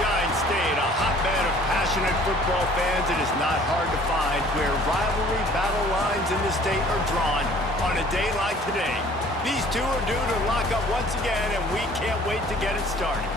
Sunshine State, a hotbed of passionate football fans. It is not hard to find where rivalry battle lines in the state are drawn on a day like today. These two are due to lock up once again, and we can't wait to get it started.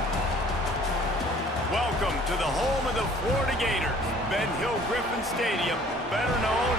Welcome to the home of the Florida Gators, Ben Hill Griffin Stadium, better known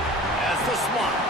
as the Swamp.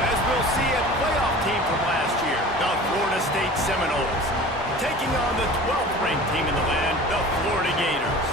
As we'll see, a playoff team from last year, the Florida State Seminoles, taking on the 12th ranked team in the land, the Florida Gators.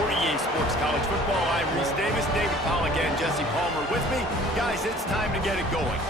For EA Sports College Football, I'm Reese Davis, David Pollock, and Jesse Palmer with me. Guys, it's time to get it going.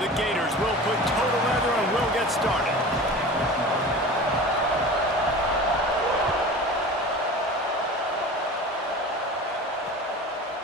The Gators will put total leather and we'll get started.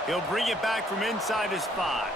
He'll bring it back from inside his 5.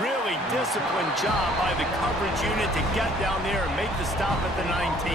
Really disciplined job by the coverage unit to get down there and make the stop at the 19.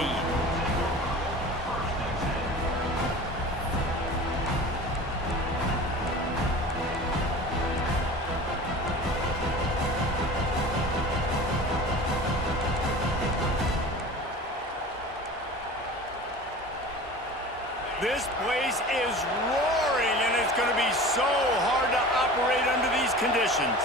This place is roaring, and it's going to be so hard to operate under these conditions.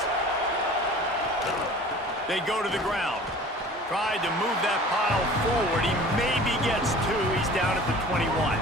They go to the ground. Tried to move that pile forward. He maybe gets 2. He's down at the 21.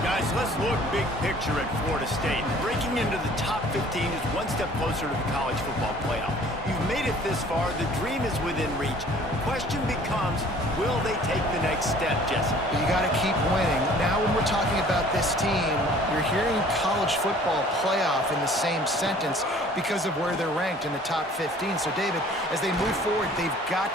Guys, let's look big picture at Florida State. Breaking into the top 15 is one step closer to the college football playoff. You've made it this far. The dream is within reach. Question becomes, will they take the next step, Jesse? You got to keep winning. Now when we're talking about this team, you're hearing college football playoff in the same sentence because of where they're ranked in the top 15. So, David, as they move forward, they've got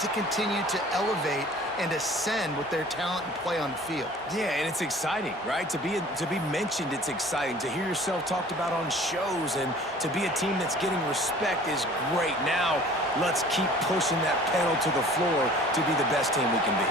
to continue to elevate and ascend with their talent and play on the field. Yeah, and it's exciting, right? To be mentioned, it's exciting. To hear yourself talked about on shows and to be a team that's getting respect is great. Now, let's keep pushing that pedal to the floor to be the best team we can be.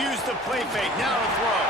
Use the play fake, now to throw.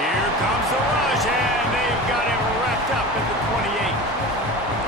Here comes the rush, and they've got him wrapped up at the 28.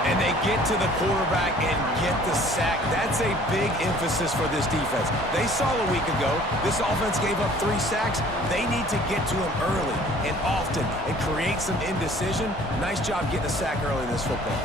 And they get to the quarterback and get the sack. That's a big emphasis for this defense. They saw a week ago, this offense gave up 3 sacks. They need to get to him early and often and create some indecision. Nice job getting a sack early in this football.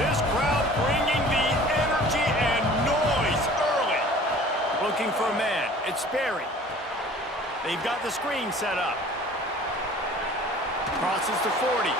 This crowd bringing the energy and noise early. Looking for a man. It's Sperry. They've got the screen set up. Crosses to 40.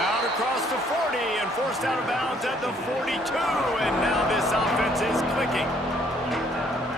Out across the 40 and forced out of bounds at the 42. And now this offense is clicking.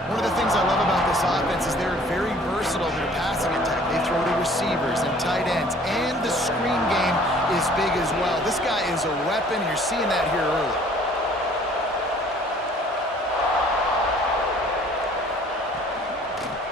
One of the things I love about this offense is they're very versatile in their passing attack. They throw to receivers and tight ends, and the screen game is big as well. This guy is a weapon. You're seeing that here early.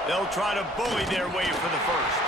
They'll try to bully their way for the first.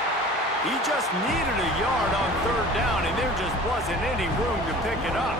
He just needed a yard on 3rd down, and there just wasn't any room to pick it up.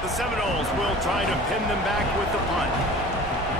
The Seminoles will try to pin them back with the punt.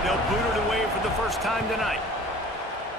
They'll boot it away for the first time tonight.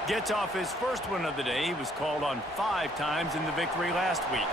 Gets off his first one of the day. He was called on 5 times in the victory last week.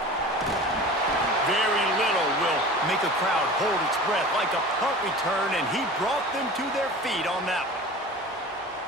Very little will make a crowd hold its breath like a punt return, and he brought them to their feet on that one.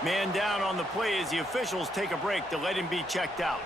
Man down on the play as the officials take a break to let him be checked out.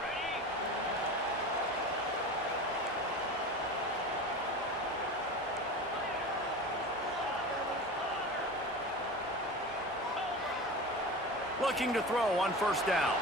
Looking to throw on 1st down.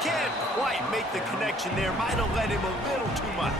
Can't quite make the connection there. Might have led him a little too much.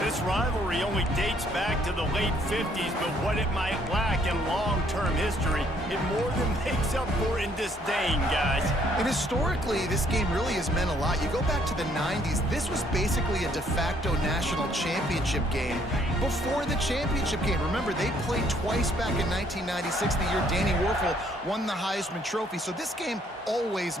This rivalry only dates back to the late 50s, but what it might lack in long-term history, it more than makes up for in disdain, guys. And historically, this game really has meant a lot. You go back to the 90s, this was basically a de facto national championship game before the championship game. Remember, they played twice back in 1996, the year Danny Werfel won the Heisman Trophy. So this game always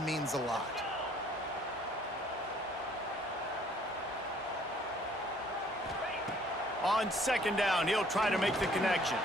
means a lot. On 2nd down, he'll try to make the connection.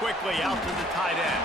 quickly out to the tight end.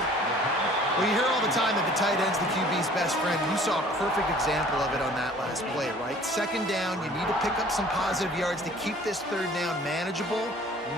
Well, you hear all the time that the tight end's the QB's best friend. You saw a perfect example of it on that last play, right? Second down, you need to pick up some positive yards to keep this third down manageable.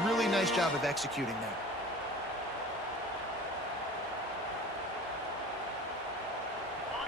Really nice job of executing that.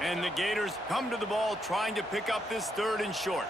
And the Gators come to the ball trying to pick up this third and short.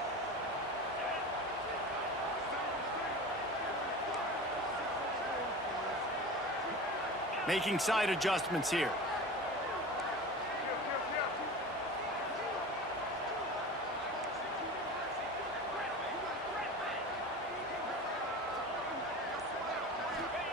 Making side adjustments here.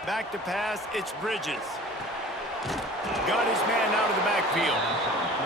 Back to pass, it's Bridges. Got his man out of the backfield.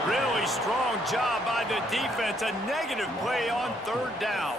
Really strong job by the defense. A negative play on third down.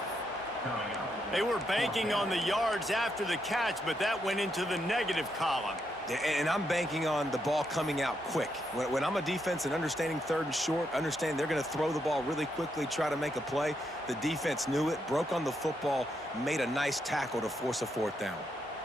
They were banking on the yards after the catch, but that went into the negative column. And I'm banking on the ball coming out quick. When I'm a defense and understanding third and short, understand they're going to throw the ball really quickly, try to make a play. The defense knew it, broke on the football, made a nice tackle to force a fourth down.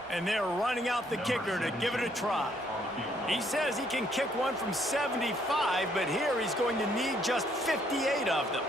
And they're running out the kicker to give it a try. He says he can kick one from 75, but here he's going to need just 58 of them.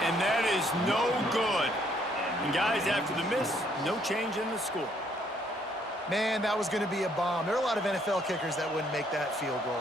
And that is no good. And guys, after the miss, no change in the score. Man, that was going to be a bomb. There are a lot of NFL kickers that wouldn't make that field goal.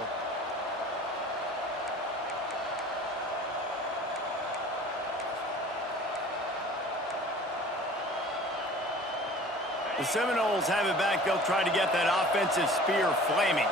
The Seminoles have it back. They'll try to get that offensive spear flaming.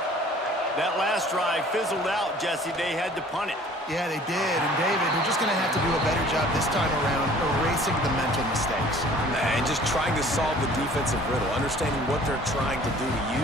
That last drive fizzled out, Jesse. They had to punt it. Yeah, they did. And David, they're just going to have to do a better job this time around erasing the mental mistakes. And just trying to solve the defensive riddle, understanding what they're trying to do to you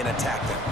and attack them.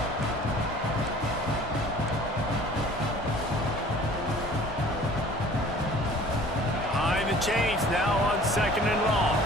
Behind the chains now on second and long.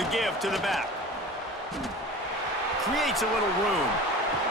The give to the back. Creates a little room.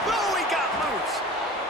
Oh, he got loose.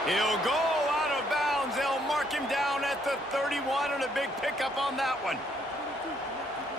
He'll go out of bounds. They'll mark him down at the 31, and a big pickup on that one.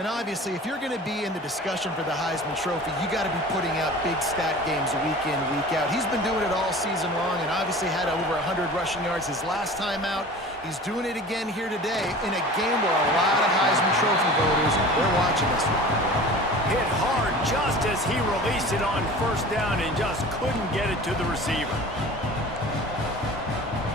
And obviously, if you're going to be in the discussion for the Heisman Trophy, you got to be putting out big stat games week in, week out. He's been doing it all season long and obviously had over 100 rushing yards his last time out. He's doing it again here today in a game where a lot of Heisman Trophy voters, they're watching this one. Hit hard just as he released it on first down and just couldn't get it to the receiver.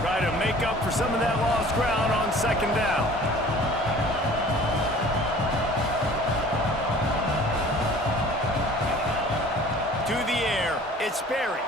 Try to make up for some of that lost ground on second down. To the air, it's Berry.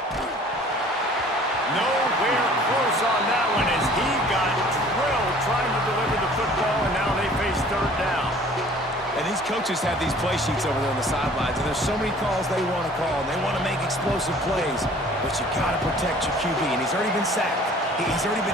Nowhere close on that one as he got drilled trying to deliver the football, and now they face third down. And these coaches have these play sheets over there on the sidelines, and there's so many calls they want to call, and they want to make explosive plays, but you got to protect your QB, and he's already been sacked.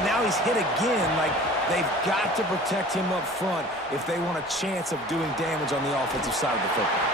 Now he's hit again. Like, they've got to protect him up front if they want a chance of doing damage on the offensive side of the football.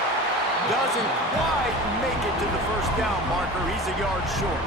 Doesn't quite make it to the first down marker. He's a yard short.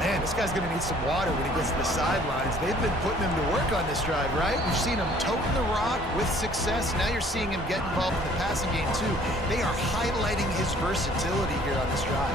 Man, this guy's going to need some water when he gets to the sidelines. They've been putting him to work on this drive, right? We've seen him toting the rock with success. Now you're seeing him get involved in the passing game, too. They are highlighting his versatility here on this drive.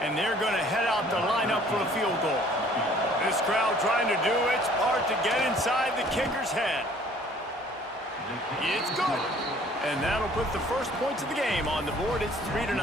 And they're going to head out to line up for a field goal. This crowd trying to do its part to get inside the kicker's head. It's good. And that'll put the first points of the game on the board. It's 3-0.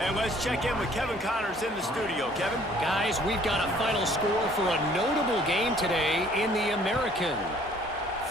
And let's check in with Kevin Connors in the studio. Kevin? Guys, we've got a final score for a notable game today in the American.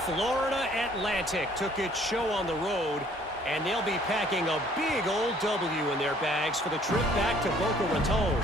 Florida Atlantic took its show on the road And they'll be packing a big old W in their bags for the trip back to Boca Raton.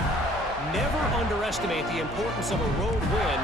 Never underestimate the importance of a road win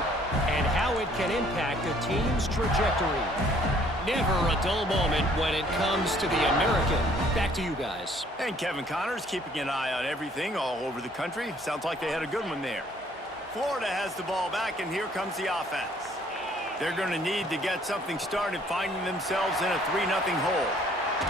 and how it can impact a team's trajectory. Never a dull moment when it comes to the American. Back to you guys. And Kevin Connors keeping an eye on everything all over the country. Sounds like they had a good one there. Florida has the ball back, and here comes the offense. They're going to need to get something started, finding themselves in a 3-0 hole.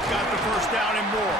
Got the first down and more.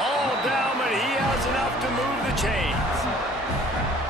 All down, but he has enough to move the chains.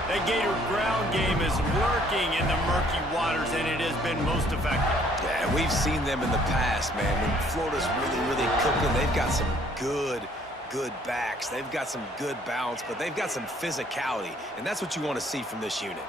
That Gator ground game is lurking in the murky waters, and it has been most effective. Yeah, we've seen them in the past, man. When Florida's really cooking, they've got some good backs. They've got some good balance, but they've got some physicality, and that's what you want to see from this unit.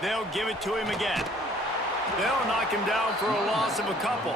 They'll give it to him again. They'll knock him down for a loss of a couple.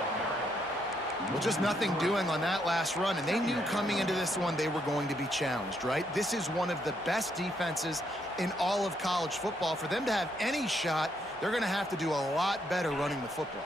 Well, just nothing doing on that last run, and they knew coming into this one they were going to be challenged, right? This is one of the best defenses in all of college football. For them to have any shot, they're going to have to do a lot better running the football.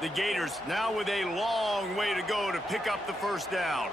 The Gators now with a long way to go to pick up the first down.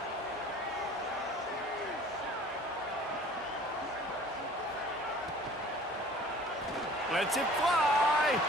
Lets it fly.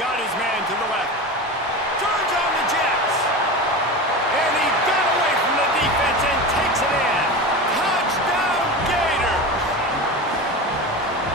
Got his man to the left. Turns on the Jets. And he got away from the defense and takes it in. Touchdown, Gators.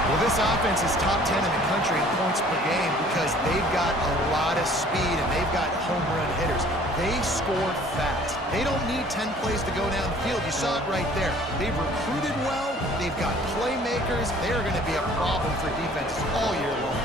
Well, this offense is top 10 in the country in points per game because they've got a lot of speed and they've got home run hitters. They score fast. They don't need 10 plays to go down the field. You saw it right there. They've recruited well. They've got playmakers. They are going to be a problem for defenses all year long.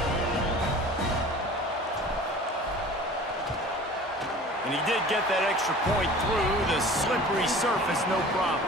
And he did get that extra point through the slippery surface, no problem.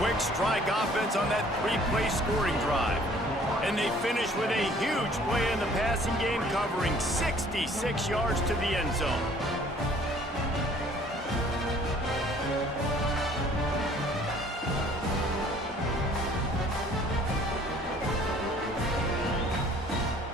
Quick strike offense on that 3-play scoring drive. And they finish with a huge play in the passing game, covering 66 yards to the end zone.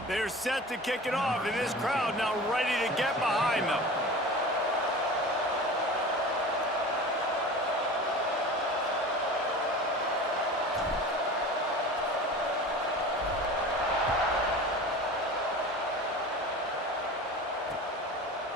They're set to kick it off, and this crowd now ready to get behind them.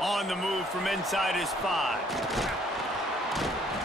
On the move from inside his 5.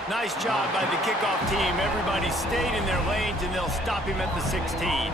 Nice job by the kickoff team. Everybody stayed in their lanes, and they'll stop him at the 16.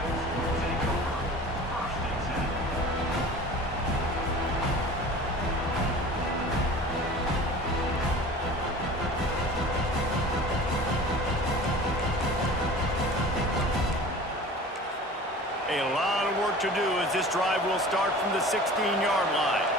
A lot of work to do as this drive will start from the 16-yard line.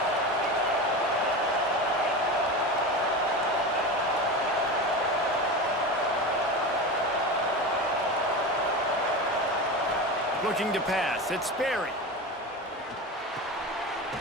Looking to pass, it's Sperry.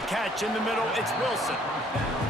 Catch in the middle, it's Wilson.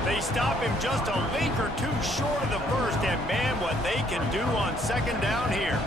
They stop him just a link or two short of the first, and man, what they can do on second down here.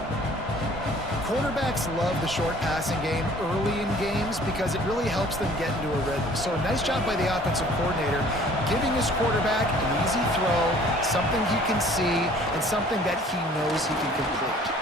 Quarterbacks love the short passing game early in games because it really helps them get into a rhythm. So a nice job by the offensive coordinator giving his quarterback an easy throw, something he can see, and something that he knows he can complete.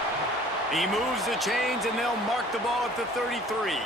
He moves the chains, and they'll mark the ball at the 33.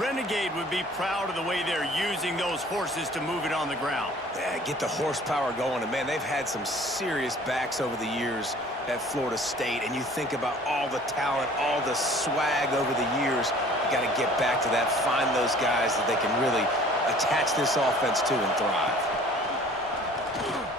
Renegade would be proud of the way they're using those horses to move it on the ground. Yeah, get the horsepower going. And, man, they've had some serious backs over the years at Florida State. And you think about all the talent, all the swag over the years. You got to get back to that, find those guys that they can really attach this offense to and thrive.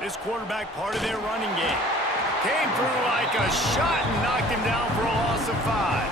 This quarterback part of their running game. Came through like a shot and knocked him down for a loss of 5.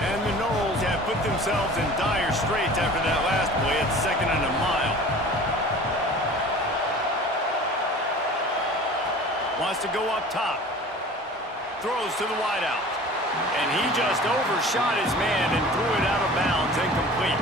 And the Noles have put themselves in dire straits after that last play at 2nd and a mile. Wants to go up top. Throws to the wideout. And he just overshot his man and threw it out of bounds, incomplete.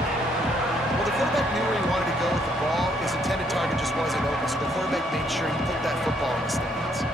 Well, the quarterback knew where he wanted to go with the ball. His intended target just wasn't open, so the quarterback made sure he put that football in the stands.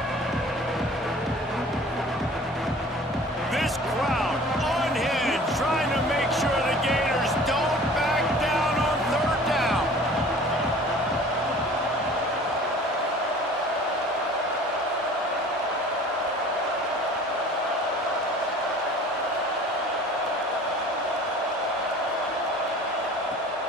This crowd unhinged, trying to make sure the game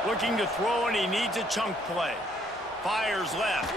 Looking to throw, and he needs a chunk play. Fires left.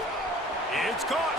It's caught.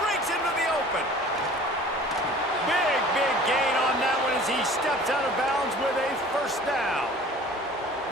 Breaks into the open. Big gain on that one as he steps out of bounds with a first down.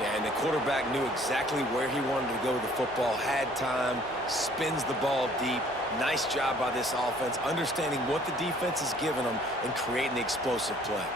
Yeah, and the quarterback knew exactly where he wanted to go with the football, had time, spins the ball deep. Nice job by this offense, understanding what the defense is giving them and creating the explosive play.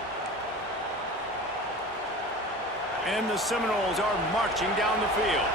And the Seminoles are marching down the field.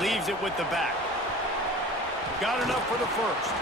Leaves it with the back. Got enough for the first.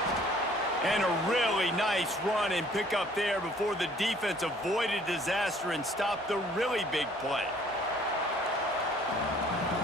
And a really nice run and pick up there before the defense avoided disaster and stopped the really big play.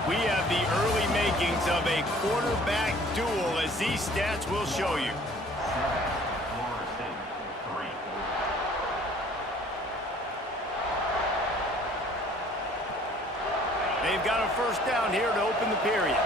We have the early makings of a quarterback duel, as these stats will show you. They've got a first down here to open the period.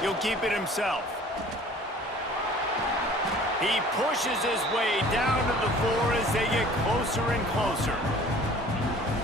He'll keep it himself. He pushes his way down to the floor as they get closer and closer.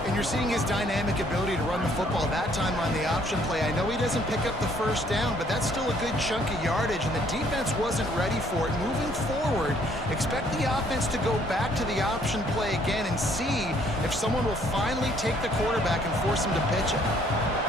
And you're seeing his dynamic ability to run the football that time on the option play. I know he doesn't pick up the first down, but that's still a good chunk of yardage, and the defense wasn't ready for it. Moving forward, expect the offense to go back to the option play again and see if someone will finally take the quarterback and force him to pitch it.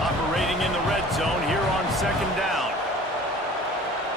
Operating in the red zone here on second down.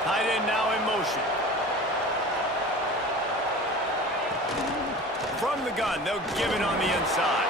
Tight end now in motion. From the gun, they'll give it on the inside.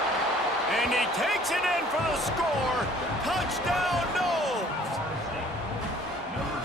And he takes it in for the score. Touchdown, Noles!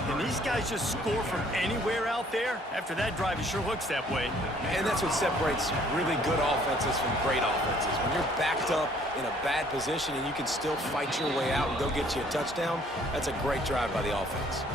Can these guys just score from anywhere out there? After that drive, it sure looks that way. And that's what separates really good offenses from great offenses. When you're backed up in a bad position and you can still fight your way out and go get you a touchdown, that's a great drive by the offense.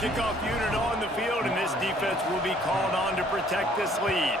Kickoff unit on the field, and this defense will be called on to protect this lead.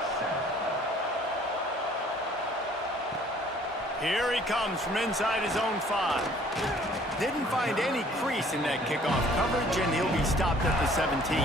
Here he comes from inside his own 5. Didn't find any crease in that kickoff coverage, and he'll be stopped at the 17.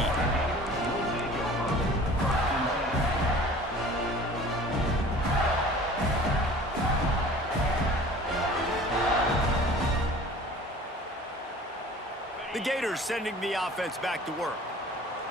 The Gators sending the offense back to work.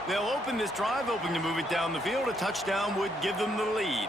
They'll open this drive, hoping to move it down the field. A touchdown would give them the lead.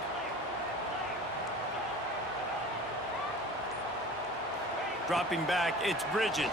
Dropping back, it's Bridges.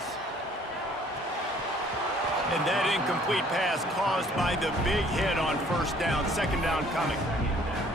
And that incomplete pass caused by the big hit on first down. Second down coming.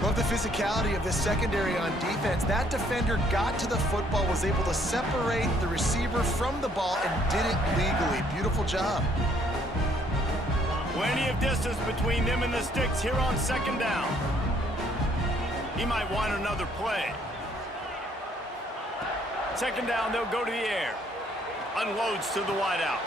Love the physicality of this secondary on defense. That defender got to the football, was able to separate the receiver from the ball, and did it legally. Beautiful job. Plenty of distance between them and the sticks here on second down. He might want another play. Second down, they'll go to the air. Unloads to the wideout.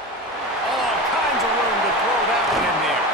All kinds of room to throw that one in there.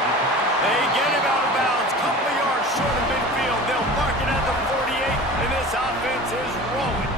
They get him out of bounds. Couple of yards short of midfield. They'll mark it at the 48, and this offense is rolling.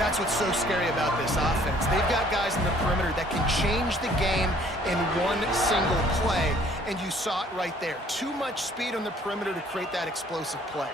That's what's so scary about this offense. They've got guys in the perimeter that can change the game in one single play, and you saw it right there. Too much speed on the perimeter to create that explosive play.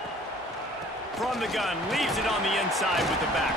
From the gun, leaves it on the inside with the back.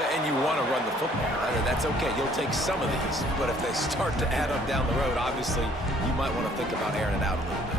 And you want to run the football, right? And that's okay. You'll take some of these. But if they start to add up down the road, obviously, you might want to think about airing it out a little bit.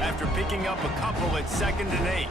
After picking up a couple at 2nd and 8.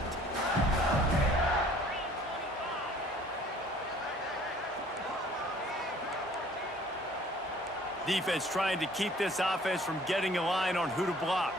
Defense trying to keep this offense from getting a line on who to block.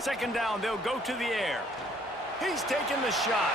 Second down, they'll go to the air. He's taking the shot.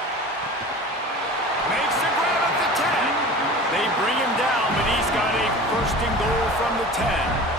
Makes the grab at the 10. They bring him down, but he's got a 1st and goal from the 10.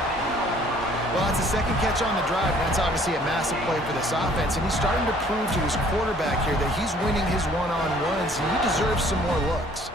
Well, it's a second catch on the drive. That's obviously a massive play for this offense, and he's starting to prove to his quarterback here that he's winning his one-on-ones, and he deserves some more looks.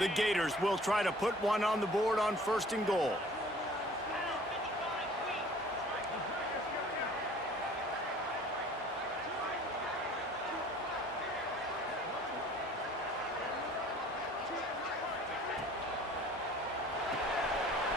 The Gators will try to put one on the board on 1st and goal.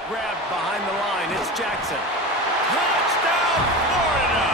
Grabbed behind the line, it's Jackson. Touchdown, Florida!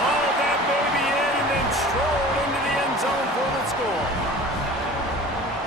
Oh, that baby in and then strolled into the end zone for the score.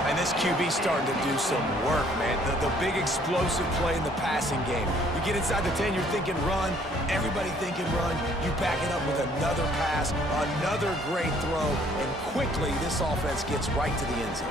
And this QB starting to do some work, man. The big explosive play in the passing game. You get inside the 10, you're thinking run. Everybody thinking run. You back it up with another pass, another great throw, and quickly this offense gets right to the end zone.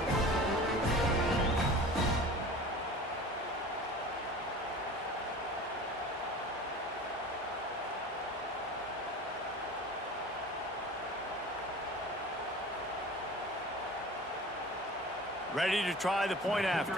Ready to try the point after.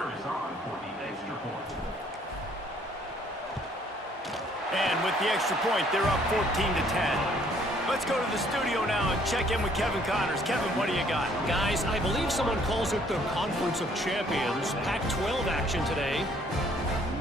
And with the extra point, they're up 14-10. Let's go to the studio now and check in with Kevin Connors. Kevin, what do you got? Guys, I believe someone calls it the Conference of Champions. Pac-12 action today.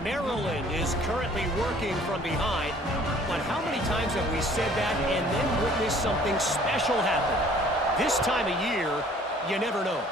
Maryland is currently working from behind. But how many times have we said that and then witnessed something special happen? This time of year, you never know.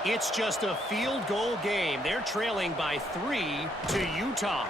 It's just a field goal game. They're trailing by 3 to Utah.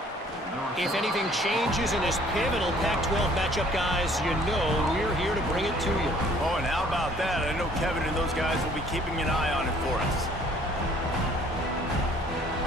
If anything changes in this pivotal Pac-12 matchup, guys, you know we're here to bring it to you. Oh, and how about that? I know Kevin and those guys will be keeping an eye on it for us.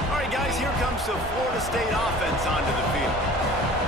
All right, guys, here comes the Florida State offense onto the field.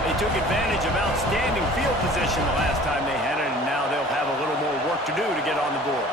They took advantage of outstanding field position the last time they had it, and now they'll have a little more work to do to get on the board.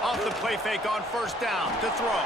Off the play fake on 1st down to throw.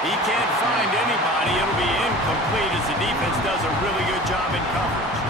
He can't find anybody. It'll be incomplete as the defense does a really good job in coverage.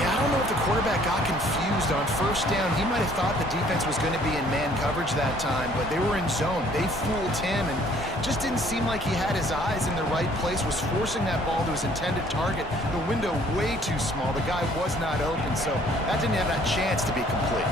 Yeah, I don't know if the quarterback got confused on 1st down. He might have thought the defense was going to be in man coverage that time, but they were in zone. They fooled him and just didn't seem like he had his eyes in the right place, was forcing that ball to his intended target. The window way too small. The guy was not open, so that didn't have that chance to be complete.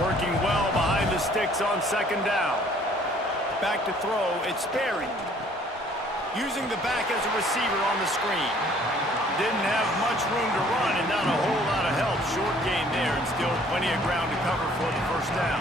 Working well behind the sticks on 2nd down. Back to throw, it's Sperry. Using the back as a receiver on the screen. Didn't have much room to run and not a whole lot of help. Short gain there and still plenty of ground to cover for the 1st down.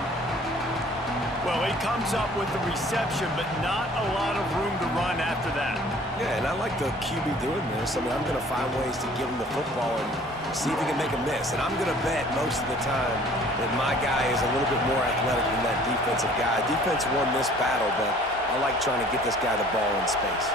Well, he comes up with the reception, but not a lot of room to run after that. Yeah, and I like the QB doing this. I mean, I'm going to find ways to give him the football and see if he can make a miss. And I'm going to bet most of the time that my guy is a little bit more athletic than that defensive guy. Defense won this battle, but I like trying to get this guy the ball in space.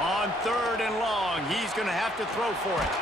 On 3rd and long, he's going to have to throw for it.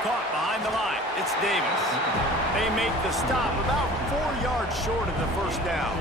Caught behind the line. It's Davis. They make the stop about 4 yards short of the 1st down.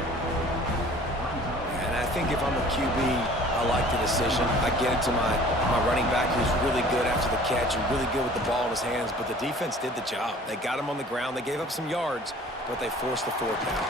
And I think if I'm a QB, I like the decision. I get it to my running back who's really good after the catch and really good with the ball in his hands, but the defense did the job. They got him on the ground. They gave up some yards, but they forced the 4th down.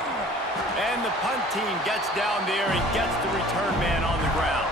And the punt team gets down there and gets the return man on the ground.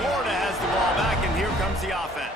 Florida has the ball back, and here comes the offense.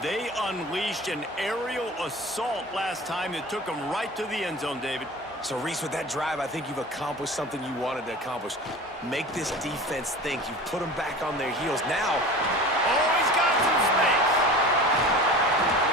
They unleashed an aerial assault last time that took them right to the end zone, David. So, Reese, with that drive, I think you've accomplished something you wanted to accomplish. Make this defense think. You've put them back on their heels. Now, oh, he's got some space.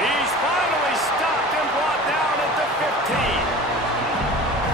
He's finally stopped and brought down at the 15.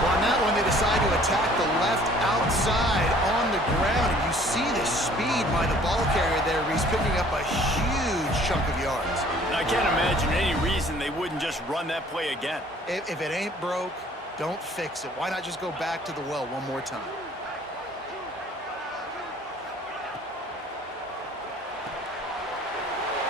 Well, on that one, they decide to attack the left outside on the ground. And you see the speed by the ball carrier there. He's picking up a huge chunk of yards. I can't imagine any reason they wouldn't just run that play again. If it ain't broke, don't fix it. Why not just go back to the well one more time?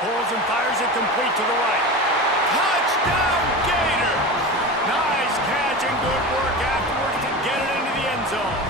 Pulls and fires it complete to the right. Touchdown, Gators! Nice catch and good work afterwards to get it into the end zone.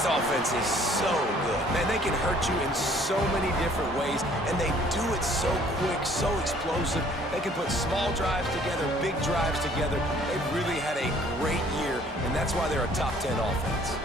This offense is so good. Man, they can hurt you in so many different ways, and they do it so quick, so explosive. They can put small drives together, big drives together. They've really had a great year, and that's why they're a top 10 offense.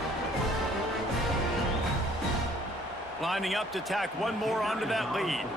Lining up to tack one more onto that lead.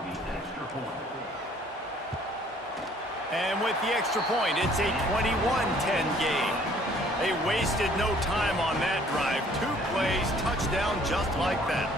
And with the extra point, it's a 21-10 game. They wasted no time on that drive. 2 plays, touchdown just like that.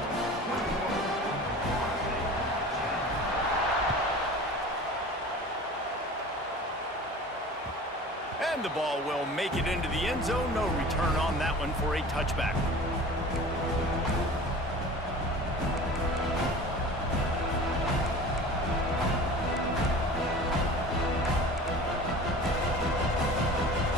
And the ball will make it into the end zone. No return on that one for a touchback.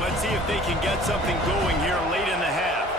Let's see if they can get something going here late in the half.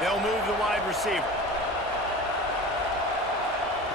They'll move the wide receiver.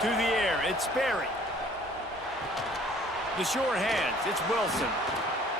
To the air, it's Sperry. The short hands, it's Wilson.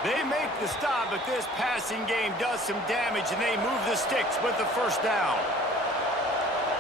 They make the stop, but this passing game does some damage, and they move the sticks with the first down.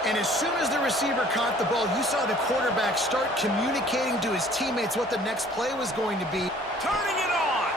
And as soon as the receiver caught the ball, you saw the quarterback start communicating to his teammates what the next play was going to be. Turning it on!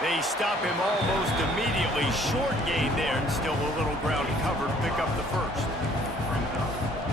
They stop him almost immediately. Short gain there, and still a little ground cover to pick up the first.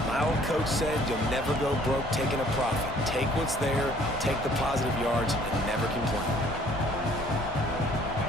My old coach said you'll never go broke taking a profit. Take what's there, take the positive yards, and never complain.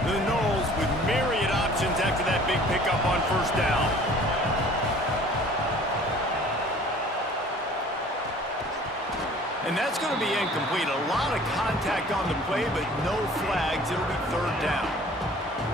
The Knowles with myriad options after that big pickup on first down. And that's going to be incomplete. A lot of contact on the play, but no flags. It'll be third down.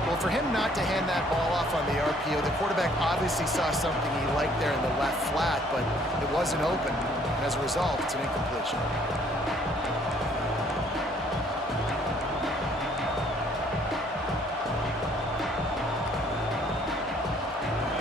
Well, for him not to hand that ball off on the RPO, the quarterback obviously saw something he liked there in the left flat, but it wasn't open. And as a result, it's an incompletion.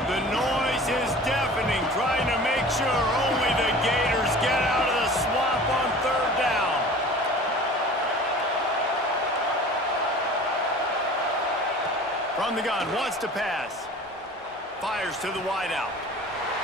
The noise is deafening, trying to make sure only the Gators get out of the swamp on third down. From the gun, wants to pass. Fires to the wideout.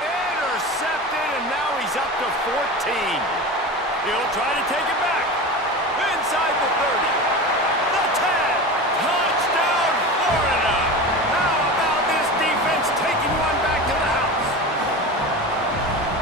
Intercepted, and now he's up to 14. He'll try to take it back. Inside the 30. The 10. Touchdown, Florida. How about this defense taking one back to the house?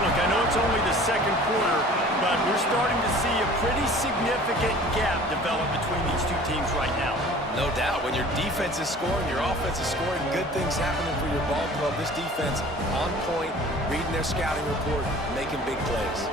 Look, I know it's only the second quarter, but we're starting to see a pretty significant gap develop between these two teams right now. No doubt, when your defense is scoring, your offense is scoring, good things happening for your ball club. This defense on point, reading their scouting report, making big plays.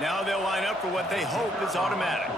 Now they'll line up for what they hope is automatic.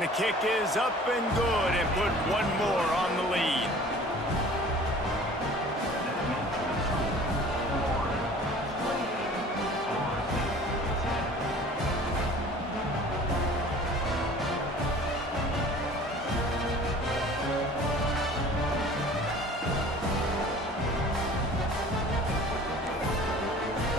The kick is up and good, and put one more on the lead.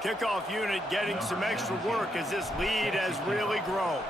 Kickoff unit getting some extra work as this lead has really grown.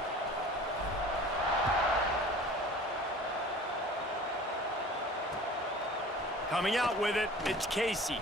Coming out with it, it's Casey.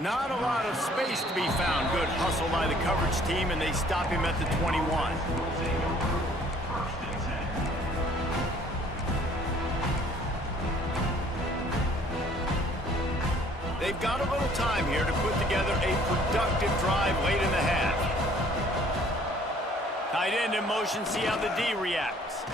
Not a lot of space to be found. Good hustle by the coverage team, and they stop him at the 21. They've got a little time here to put together a productive drive late in the half. Tight end in motion, see how the D reacts.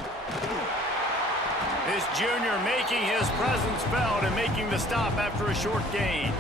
This junior making his presence felt and making the stop after a short gain.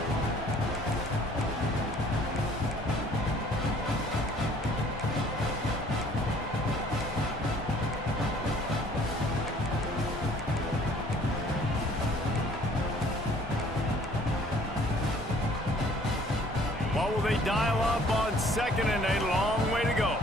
What will they dial up on second and a long way to go?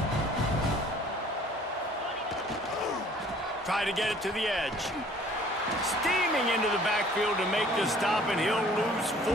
try to get it to the edge. Steaming into the backfield to make the stop, and he'll lose 4.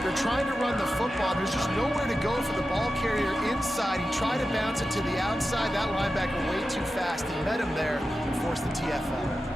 They're trying to run the football. There's just nowhere to go for the ball carrier inside. He tried to bounce it to the outside. That linebacker way too fast. He met him there and forced the TFL.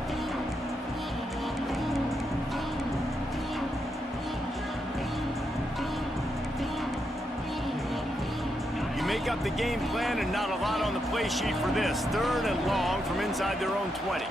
Make up the game plan and not a lot on the play sheet for this. 3rd and long from inside their own 20.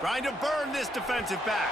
Trying to burn this defensive back.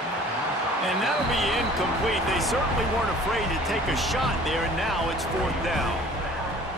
And that'll be incomplete. They certainly weren't afraid to take a shot there, and now it's 4th down.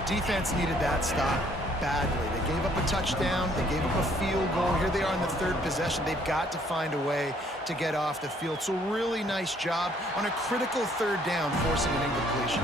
Defense needed that stop badly. They gave up a touchdown. They gave up a field goal. Here they are in the 3rd possession. They've got to find a way to get off the field. So really nice job on a critical 3rd down, forcing an incompletion.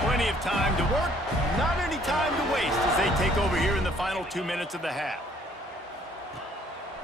Plenty of time to work, not any time to waste as they take over here in the final 2 minutes of the half.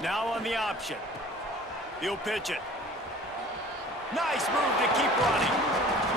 Now on the option. He'll pitch it. Nice move to keep running.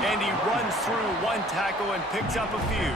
And he runs through 1 tackle and picks up a few.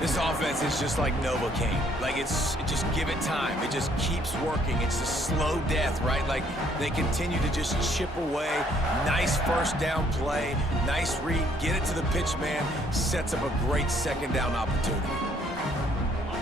This offense is just like Novocaine. Like, just give it time. It just keeps working. It's a slow death, right? Like, they continue to just chip away. Nice 1st down play. Nice read. Get it to the pitch man. Sets up a great 2nd down opportunity.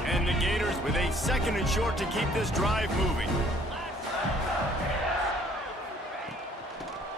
And the Gators with a 2nd and short to keep this drive moving.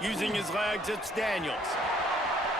Using his legs, it's Daniels.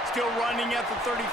Still running at the 35.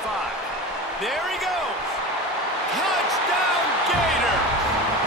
There he goes. Touchdown, Gator!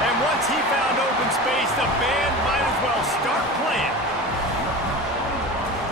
And once he found open space, the band might as well start playing.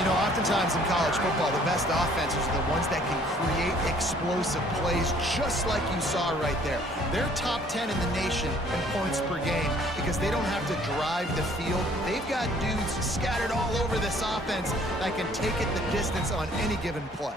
You know, oftentimes in college football, the best offenses are the ones that can create explosive plays, just like you saw right there. They're top 10 in the nation in points per game because they don't have to drive the field. They've got dudes scattered all over this offense that can take it the distance on any given play.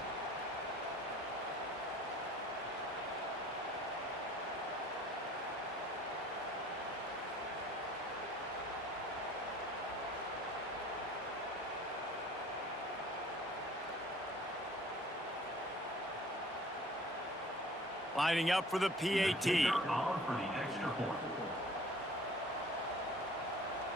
Lining up for the PAT.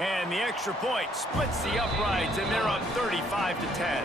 And the extra point splits the uprights, and they're up 35-10.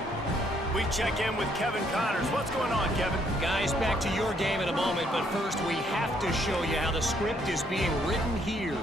We check in with Kevin Connors. What's going on, Kevin? Guys, back to your game in a moment, but first we have to show you how the script is being written here.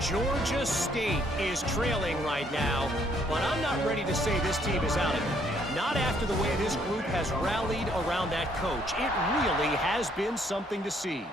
Georgia State is trailing right now, but I'm not ready to say this team is out of it. Not after the way this group has rallied around that coach. It really has been something to see.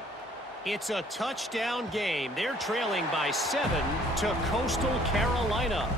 It's a touchdown game. They're trailing by 7 to Coastal Carolina.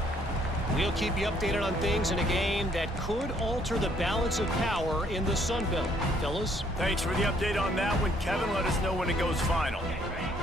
We'll keep you updated on things in a game that could alter the balance of power in the Sun Belt. Fellas? Thanks for the update on that one, Kevin. Let us know when it goes final.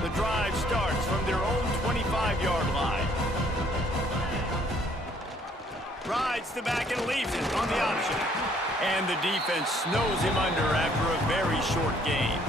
The drive starts from their own 25-yard line. Rides the back and leaves it on the option. And the defense snows him under after a very short game.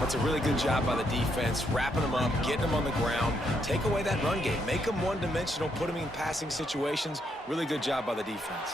That's a really good job by the defense, wrapping them up, getting them on the ground, take away that run game, make them one-dimensional, put them in passing situations. Really good job by the defense.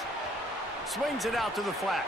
Swings it out to the flat.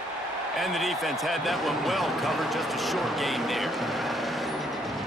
And the defense had that one well covered, just a short game there.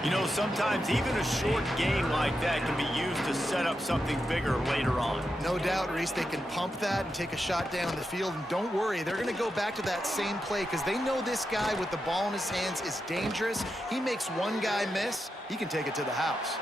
You know, sometimes even a short game like that can be used to set up something bigger later on. No doubt, Reese, they can pump that and take a shot down the field. And don't worry, they're going to go back to that same play because they know this guy with the ball in his hands is dangerous. He makes one guy miss, he can take it to the house.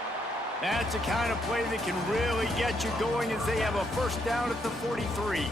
That's the kind of play that can really get you going as they have a 1st down at the 43.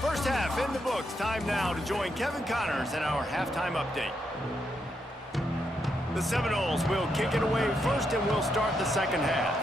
First half in the books. Time now to join Kevin Connors in our halftime update. The Seminoles will kick it away first, and we'll start the 2nd half.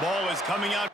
Ball is coming out